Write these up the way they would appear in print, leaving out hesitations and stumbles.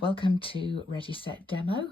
welcome to Ready Set Demo.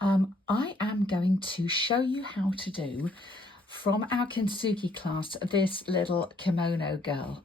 I am going to show you how to do, from our Kintsugi class, this little kimono girl.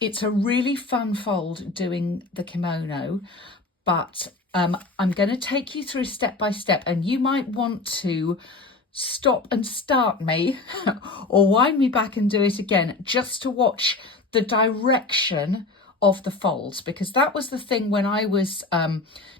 It's a really fun fold doing the kimono, but I'm going to take you through step by step, and you might want to stop and start me or wind me back and do it again just to watch the direction of the folds, because that was the thing when I was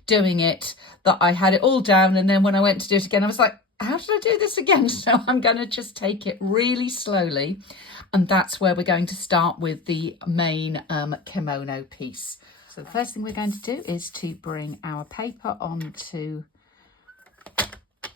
doing it, that I had it all down, and then when I went to do it again I was like, how did I do this again? So I'm going to just take it really slowly, and that's where we're going to start with the main kimono piece. So the first thing we're going to do is to bring our paper onto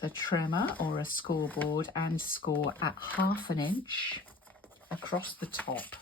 the trimmer or a scoreboard and score at 1/2 inch across the top.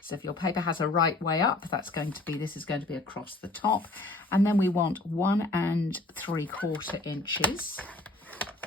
So if your paper has a right way up, this is going to be across the top. And then we want 1 3/4 inches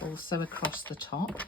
also across the top.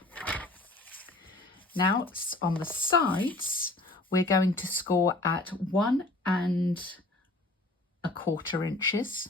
Now on the sides, we're going to score at 1 1/4 inches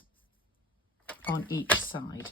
on each side.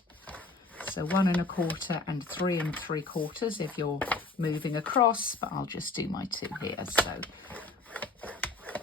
So 1 1/4 and 3 3/4 if you're moving across, but I'll just do my 2 here. So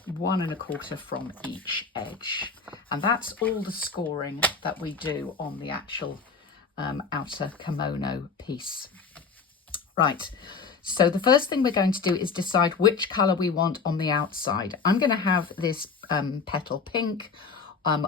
1 1/4 from each edge, and that's all the scoring that we do on the actual outer kimono piece. Right, so the first thing we're going to do is decide which colour we want on the outside. I'm going to have this petal pink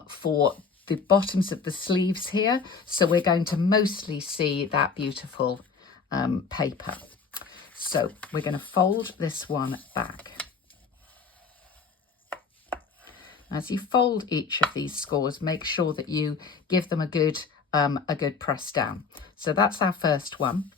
for the bottoms of the sleeves here, so we're going to mostly see that beautiful paper. So we're going to fold this one back. As you fold each of these scores, make sure that you give them a good press down. So that's our first one.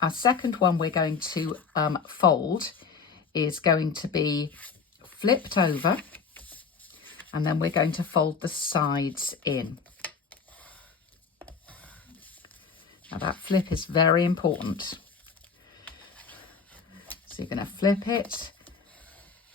Our second one we're going to fold is going to be flipped over, and then we're going to fold the sides in. Now that flip is very important. So you're going to flip it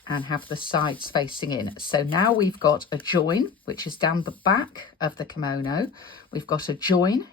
and have the sides facing in. So now we've got a join, which is down the back of the kimono. We've got a join,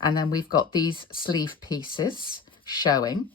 and then we've got these sleeve pieces showing,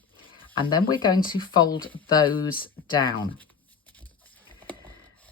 and then we're going to fold those down.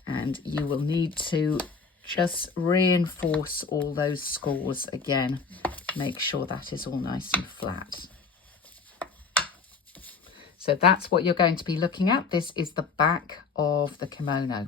And you will need to just reinforce all those scores again. Make sure that is all nice and flat. So that's what you're going to be looking at. This is the back of the kimono.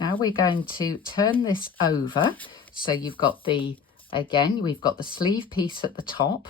Now we're going to turn this over. So you've got we've got the sleeve piece at the top,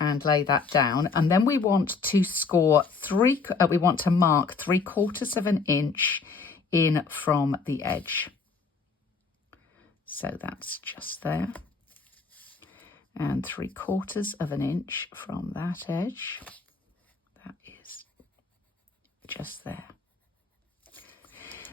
and lay that down. And then we want to score we want to mark 3/4 inch in from the edge. So that's just there. And 3/4 inch from that edge. That is just there.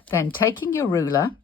Then taking your ruler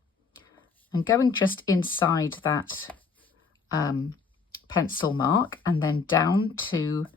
and going just inside that pencil mark, and then down to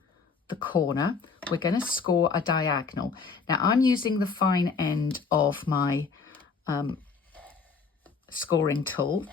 the corner, we're going to score a diagonal. Now I'm using the fine end of my scoring tool.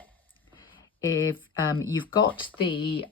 If you've got the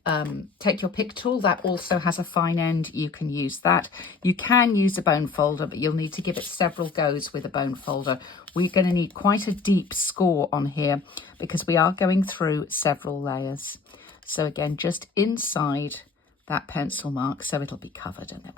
take your pick tool, that also has a fine end, you can use that. You can use a bone folder, but you'll need to give it several goes with a bone folder. We're going to need quite a deep score on here because we are going through several layers. So again, just inside that pencil mark, so it'll be covered, and then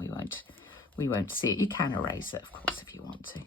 we won't see it. You can erase it, of course, if you want to.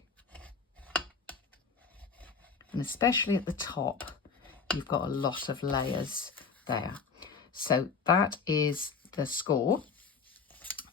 And especially at the top, you've got a lot of layers there. So that is the score.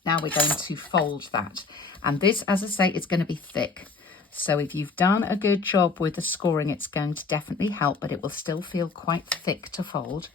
Now we're going to fold that. And this, as I say, is going to be thick. So if you've done a good job with the scoring, it's going to definitely help, but it will still feel quite thick to fold.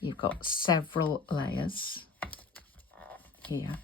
You've got several layers here,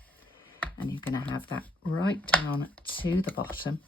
and you're going to have that right down to the bottom.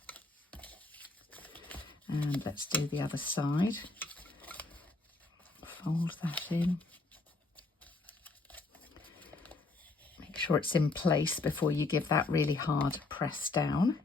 And let's do the other side. Fold that in. Make sure it's in place before you give that really hard press down,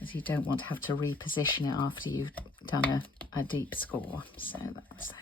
as you don't want to have to reposition it after you've done a deep score. So that's there.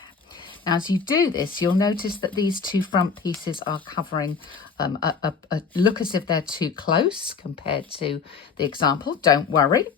Now, as you do this, you'll notice that these two front pieces are covering look as if they're too close compared to the example. Don't worry,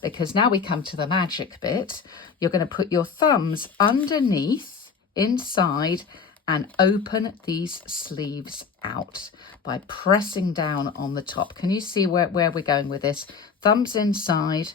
because now we come to the magic bit. You're going to put your thumbs underneath, inside, and open these sleeves out by pressing down on the top. Can you see where we're going with this? Thumbs inside,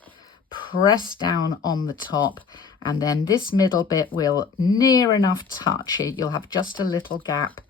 press down on the top, and then this middle bit will near enough touch it. You'll have just a little gap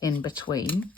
in between,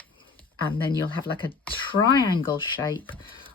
and then you'll have like a triangle shape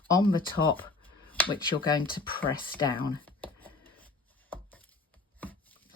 on the top, which you're going to press down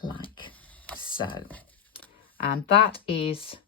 like so. And that is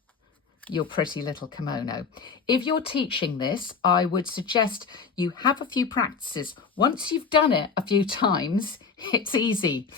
your pretty little kimono. If you're teaching this, I would suggest you have a few practices. Once you've done it a few times, it's easy.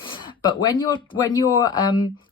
But when you're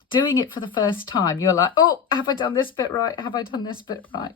doing it for the first time, you're like, oh, have I done this bit right? Have I done this bit right?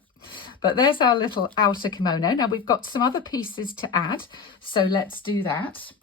But there's our little outer kimono. Now we've got some other pieces to add, so let's do that.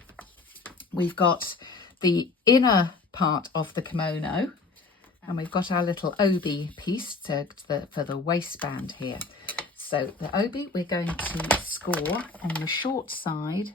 We've got the inner part of the kimono, and we've got our little obi piece for the waistband here. So the obi, we're going to score on the short side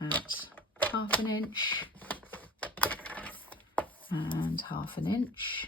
at 1/2 inch and 1/2 inch.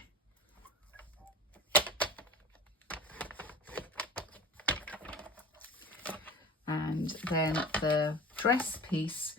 And then the dress piece,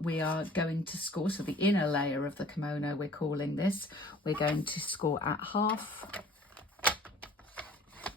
we are going to score, so the inner layer of the kimono, we're calling this, we're going to score at 1/2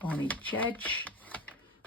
on each edge.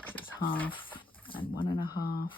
So it's 1/2 and 1.5.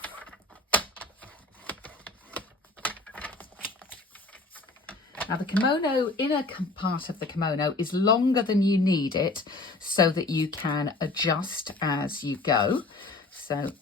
Now the kimono, inner part of the kimono is longer than you need it so that you can adjust as you go. So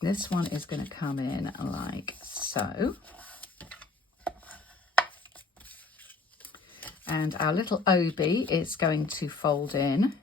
this one is going to come in like so. And our little obi is going to fold in.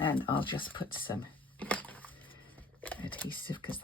And I'll just put some adhesive because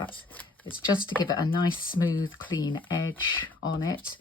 it's just to give it a nice smooth clean edge on it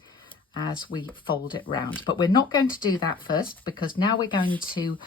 as we fold it round. But we're not going to do that first, because now we're going to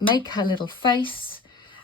make her little face,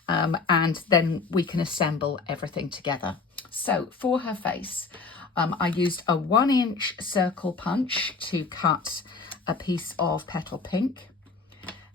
and then we can assemble everything together. So for her face, I used a 1-inch circle punch to cut a piece of petal pink.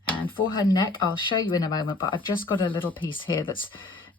And for her neck, I'll show you in a moment, but I've just got a little piece here that's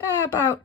about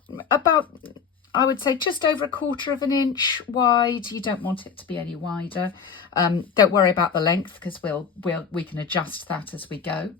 I would say just over 1/4 inch wide. You don't want it to be any wider. Don't worry about the length, because we can adjust that as we go.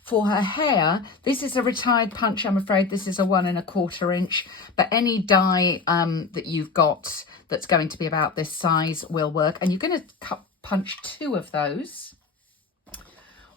For her hair, this is a retired punch, I'm afraid. This is a 1.25 inch, but any die that you've got that's going to be about this size will work. And you're going to punch 2 of those.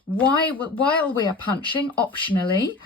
While we are punching, optionally,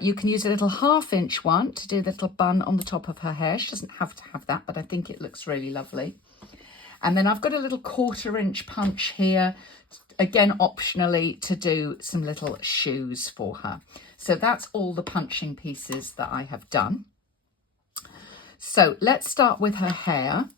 you can use a little 1/2 inch one to do a little bun on the top of her hair. She doesn't have to have that, but I think it looks really lovely. And then I've got a little 1/4 inch punch here, again, optionally, to do some little shoes for her. So that's all the punching pieces that I have done. So let's start with her hair.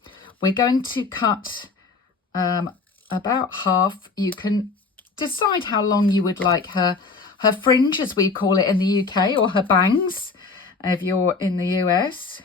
We're going to cut about half. You can decide how long you would like her fringe, as we call it in the UK, or her bangs, if you're in the US,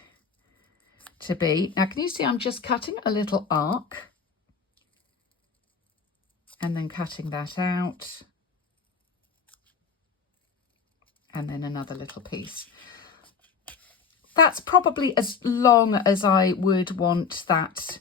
to be. Now, can you see I'm just cutting a little arc and then cutting that out, and then another little piece. That's probably as long as I would want that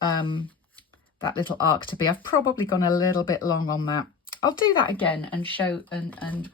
that little arc to be. I've probably gone a little bit long on that. I'll do that again and show, and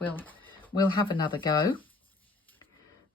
we'll have another go.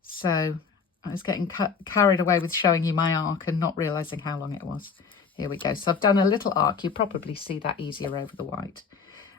So I was getting carried away with showing you my arc and not realizing how long it was. Here we go. So I've done a little arc. You probably see that easier over the white.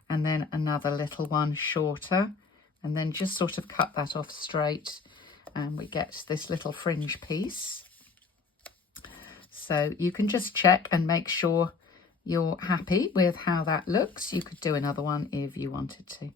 And then another little one shorter, and then just sort of cut that off straight, and we get this little fringe piece. So you can just check and make sure you're happy with how that looks. You could do another one if you wanted to.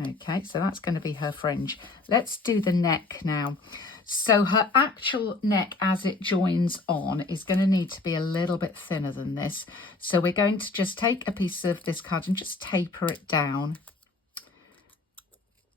Okay, so that's going to be her fringe. Let's do the neck now. So her actual neck as it joins on is going to need to be a little bit thinner than this. So we're going to just take a piece of this card and just taper it down.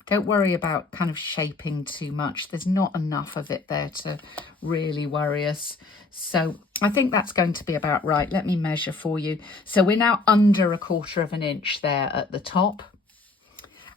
Don't worry about kind of shaping too much. There's not enough of it there to really worry us. So I think that's going to be about right. Let me measure for you. So we're now under 1/4 inch there at the top.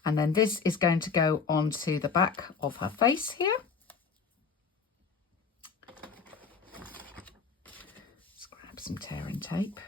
And then this is going to go onto the back of her face here. Let's grab some tearing tape.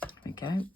There we go.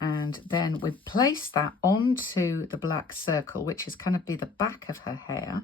And then we place that onto the black circle, which is going to be the back of her hair.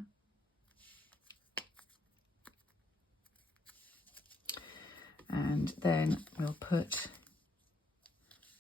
And then we'll put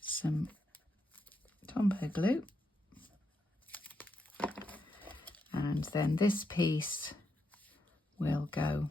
some Tombow glue. And then this piece will go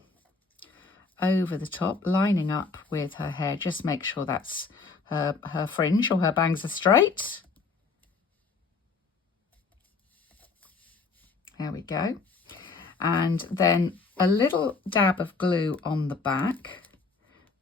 over the top, lining up with her hair. Just make sure that's her fringe or her bangs are straight. There we go. And then a little dab of glue on the back,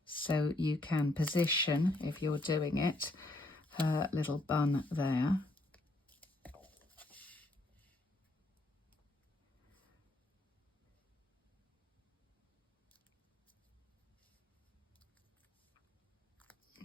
so you can position, if you're doing it, her little bun there.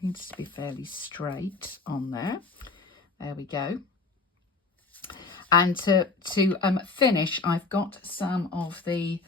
Needs to be fairly straight on there. There we go. And to finish, I've got some of the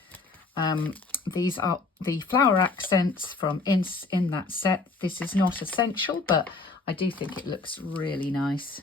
these are the flower accents from in that set. This is not essential, but I do think it looks really nice.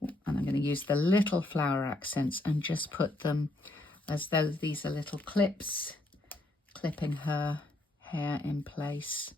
And I'm going to use the little flower accents and just put them as though these are little clips, clipping her hair in place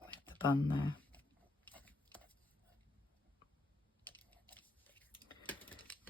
with the bun there.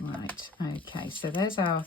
Right, okay, so there's our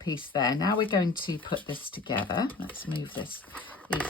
piece there. Now we're going to put this together. Let's move these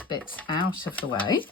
bits out of the way.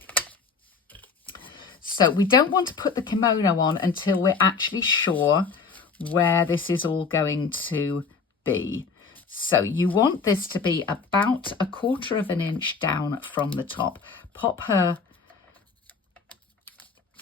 So we don't want to put the kimono on until we're actually sure where this is all going to be. So you want this to be about 1/4 inch down from the top. Pop her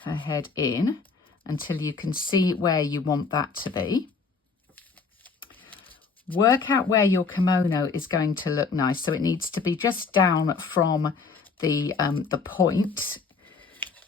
head in until you can see where you want that to be. Work out where your kimono is going to look nice. So it needs to be just down from the point.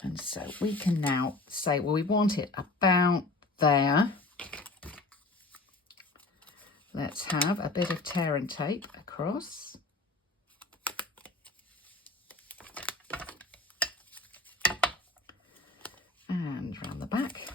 And so we can now say, well, we want it about there. Let's have a bit of tear and tape across. And round the back.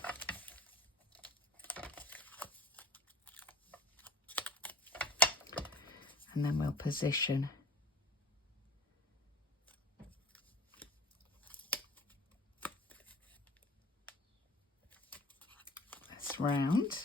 And then we'll position this round.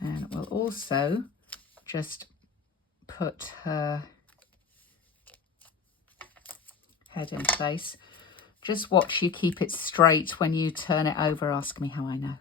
And we'll also just put her head in place. Just watch you keep it straight when you turn it over. Ask me how I know.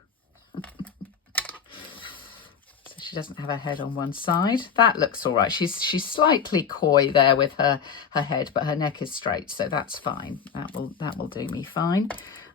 She doesn't have her head on one side. That looks all right. She's slightly coy there with her head, but her neck is straight, so that's fine. That will do me fine.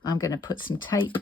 I'm going to put some tape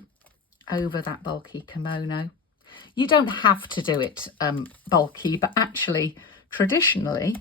over that bulky kimono. You don't have to do it bulky, but actually, traditionally,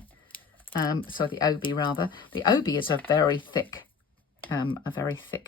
the obi rather. The obi is a very thick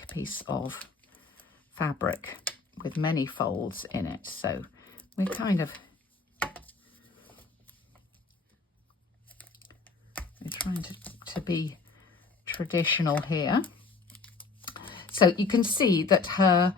piece of fabric with many folds in it. So we're kind of trying to be traditional here. So you can see that her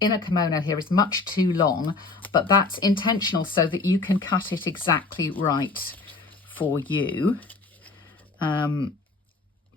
inner kimono here is much too long, but that's intentional so that you can cut it exactly right for you.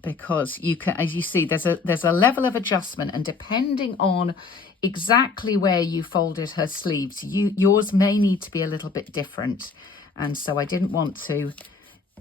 Because you can, as you see, there's a level of adjustment, and depending on exactly where you folded her sleeves, yours may need to be a little bit different. And so I didn't want to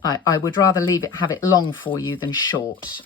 I would rather have it long for you than short.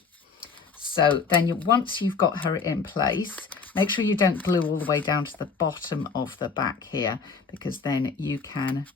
So then once you've got her in place, make sure you don't glue all the way down to the bottom of the back here, because then you can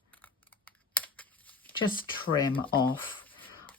just trim off.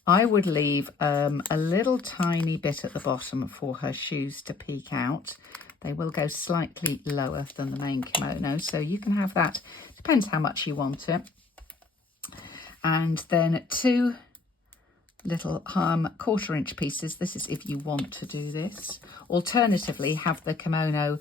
I would leave a little tiny bit at the bottom for her shoes to peek out. They will go slightly lower than the main kimono, so you can have that. Depends how much you want it. And then 2 little 1/4 inch pieces. This is if you want to do this. Alternatively, have the kimono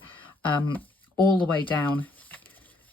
all the way down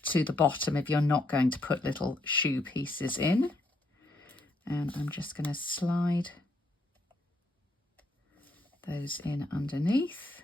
to the bottom if you're not going to put little shoe pieces in. And I'm just going to slide those in underneath.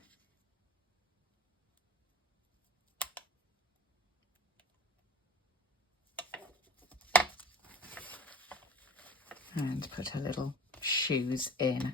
And put her little shoes in,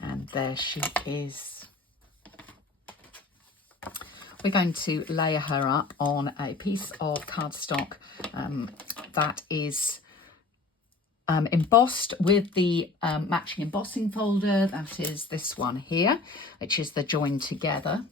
and there she is. We're going to layer her up on a piece of cardstock that is embossed with the matching embossing folder. That is this one here, which is the join together.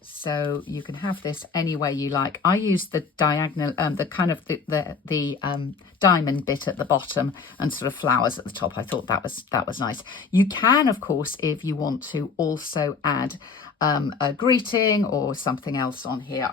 So you can have this any way you like. I used the diagonal, the kind of the diamond bit at the bottom and sort of flowers at the top. I thought that was nice. You can, of course, if you want to, also add a greeting or something else on here.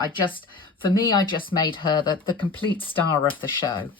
For me, I just made her the complete star of the show.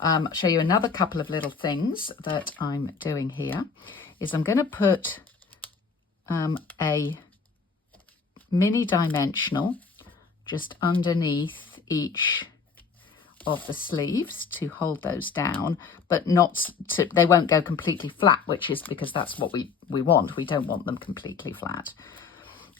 I'll show you another couple of little things that I'm doing here. Is I'm going to put a mini dimensional just underneath each of the sleeves to hold those down, but not to, they won't go completely flat, which is because that's what we want. We don't want them completely flat.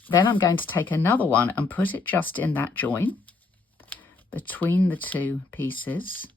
Then I'm going to take another one and put it just in that join between the 2 pieces.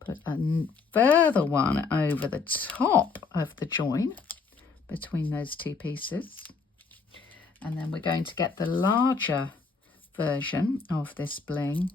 Put a further one over the top of the join between those 2 pieces. And then we're going to get the larger version of this bling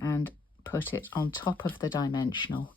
and put it on top of the dimensional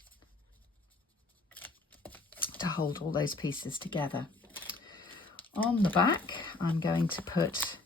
to hold all those pieces together. On the back, I'm going to put,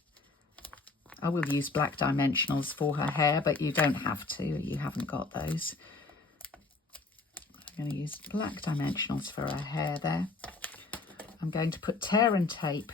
I will use black dimensionals for her hair, but you don't have to, you haven't got those. I'm going to use black dimensionals for her hair there. I'm going to put tear and tape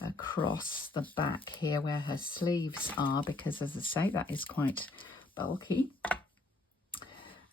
across the back here where her sleeves are, because as I say, that is quite bulky.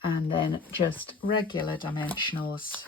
And then just regular dimensionals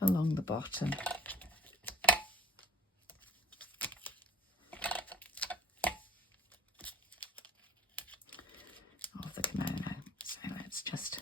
along the bottom. Of the kimono. So let's just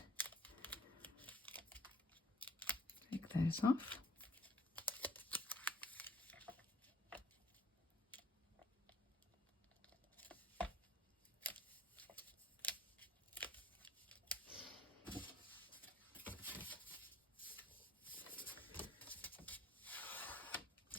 take those off.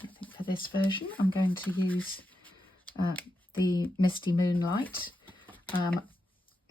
I think for this version I'm going to use the Misty Moonlight.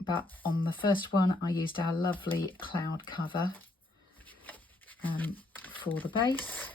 But on the first one, I used our lovely cloud cover for the base.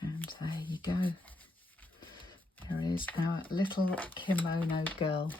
And there you go. There is our little kimono girl.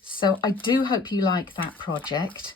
So I do hope you like that project.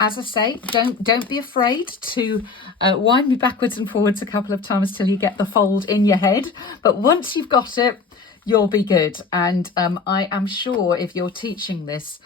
As I say, don't be afraid to wind me backwards and forwards a couple of times till you get the fold in your head. But once you've got it, you'll be good. And I am sure if you're teaching this,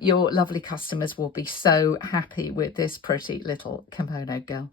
your lovely customers will be so happy with this pretty little kimono girl.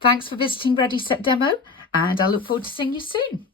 Thanks for visiting Ready Set Demo, and I look forward to seeing you soon.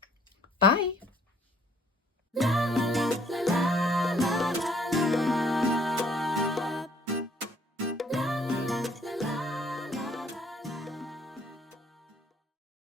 Bye.